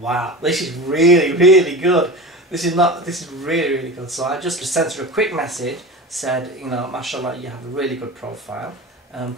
wow, this is really, really good. This is really, really good. So I just sent her a quick message, said, you know, mashallah, you have a really good profile.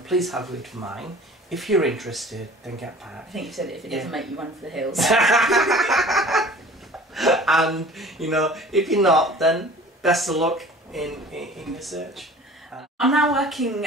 Please have a read of mine. If you're interested, then get back. I think you said if it doesn't make you run for the hills. And, you know, if you're not, then best of luck in your search. I'm now working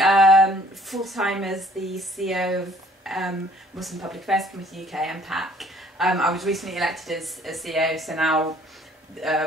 full-time as the CEO of Muslim Public Affairs Committee UK and PAC. I was recently elected as CEO, so now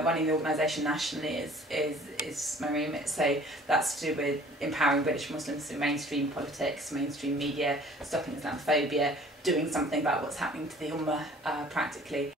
running the organisation nationally is my remit. So that's to do with empowering British Muslims through mainstream politics, mainstream media, stopping Islamophobia, doing something about what's happening to the Ummah practically.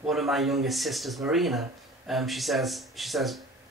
One of my youngest sisters, Marina, she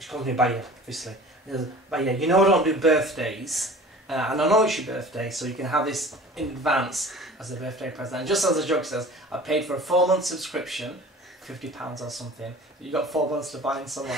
calls me Baya, obviously. She says, Baya, you know I don't do birthdays, and I know it's your birthday, so you can have this in advance as a birthday present. And just as a joke, she says, I paid for a 4-month subscription, £50 or something. You got 4 months to buy someone.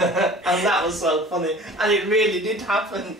And that was so funny. And it really did happen.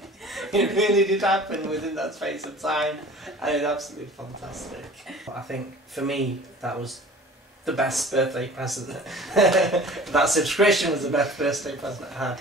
It really did happen within that space of time. And it was absolutely fantastic. I think for me, that was the best birthday present. That subscription was the best birthday present I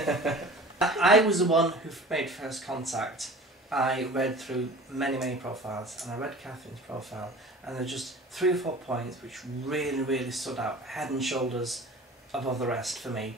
had. I was the one who made first contact. I read through many profiles, and I read Catherine's profile, and there are just 3 or 4 points which really stood out, head and shoulders above the rest for me.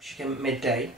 She came at midday.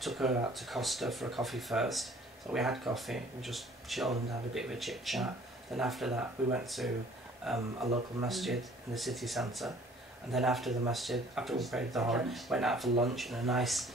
Took her out to Costa for a coffee first. So we had coffee, we just chilled and had a bit of a chit chat. Then after that we went to a local masjid in the city centre, and then after the masjid, after we prayed the Dhuhr, went out for lunch in a nice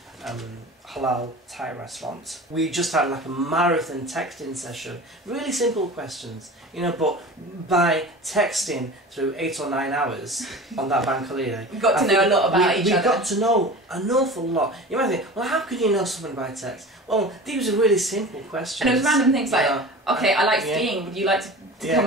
halal Thai restaurant. We just had like a marathon texting session, really simple questions, you know, but by texting through 8 or 9 hours on that bank holiday, we got to know a lot about each other. We got to know an awful lot. You might think, well, how could you know someone by text? Well, these are really simple questions. And it was random things like, okay, I like skiing, would you like to come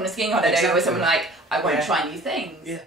on a skiing holiday? Exactly. Or someone like, I want to try new things. Yeah.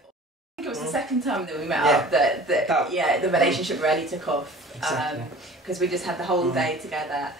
I think it was the second time that we met up that the relationship really took off. Exactly. Because we just had the whole day together,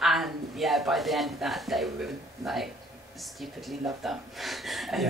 and by the end of that day we were like stupidly loved up.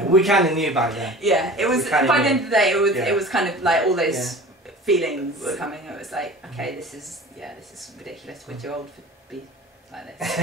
We kind of knew by then. Yeah, it was by the end of the day. It was kind of like all those feelings coming. It was like, okay, this is ridiculous. We're too old to be like this.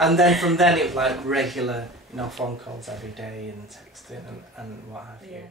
And then from then it was like regular, you know, phone calls every day and texting and what have you.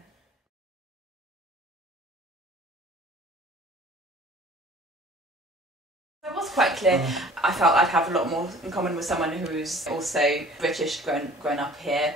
It was quite clear. I felt I'd have a lot more in common with someone who's also British, grown up here.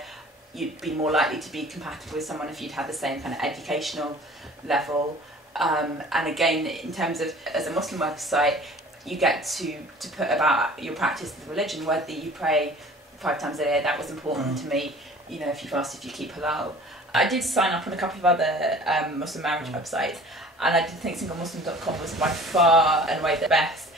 You'd be more likely to be compatible with someone if you'd had the same kind of educational level. And again, in terms of as a Muslim website, you get to put about your practice of religion, whether you pray 5 times a day. That was important to me. You know, if you've asked if you keep halal. I did sign up on a couple of other Muslim marriage websites, and I did think SingleMuslim.com was by far and away the best.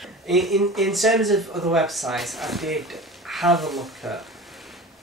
In terms of other websites, I did have a look at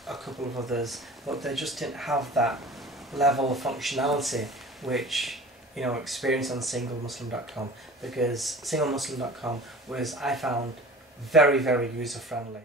a couple of others, but they just didn't have that level of functionality which, you know, experienced on SingleMuslim.com, because SingleMuslim.com was, I found, very user friendly.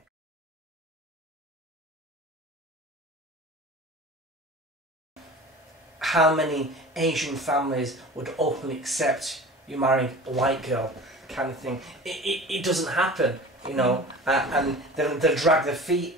How many Asian families would openly accept you marrying a white girl, kind of thing? It doesn't happen, you know, and they'll drag their feet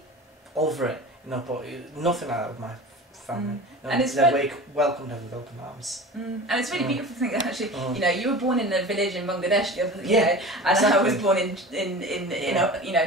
over it, you know, but nothing like that with my family. You know, and it's they're welcomed with open arms. And it's really beautiful to think that actually, you know, you were born in a village in Bangladesh, you know, and I was born in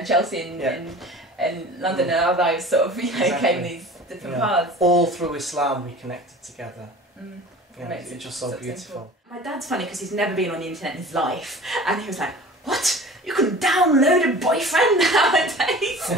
Chelsea in London, and our lives sort of, you know, came these different paths. All through Islam we connected together. It's just so beautiful. My dad's funny because he's never been on the internet in his life, and he was like, "What? You can download a boyfriend nowadays?"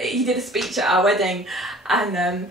he did a speech at our wedding, and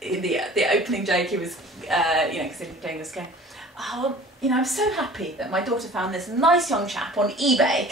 the opening joke, he was because he was playing this game. oh, you know, I'm so happy that my daughter found this nice young chap on eBay.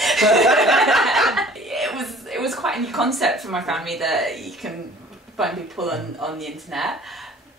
It was quite a new concept for my family that you can find people on the internet.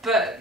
But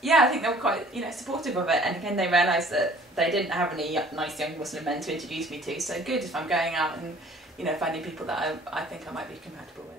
yeah, I think they were quite, you know, supportive of it. And again, they realised that they didn't have any nice young Muslim men to introduce me to. So good if I'm going out and, you know, finding people that I think I might be compatible with.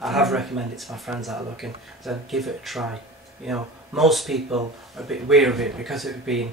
I have recommended it to my friends that are looking, so give it a try. You know, most people are a bit wary of it because it would be an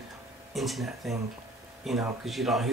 internet thing, you know, because you don't know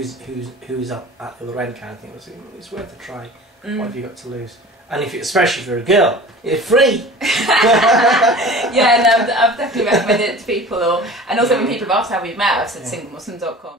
who's up at the other end kind of thing. It's worth a try. What have you got to lose? And especially if you're a girl, it's free. Yeah, no, I've definitely recommended it to people, and also when people have asked how we've met, I've said SingleMuslim.com.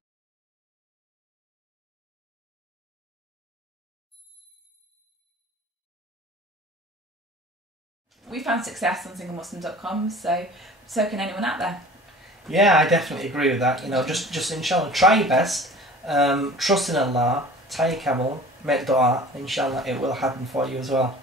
We found success on SingleMuslim.com, so can anyone out there. Yeah, I definitely agree with that. You know, just inshallah, try your best, trust in Allah, tie your camel, make dua, inshallah it will happen for you as well.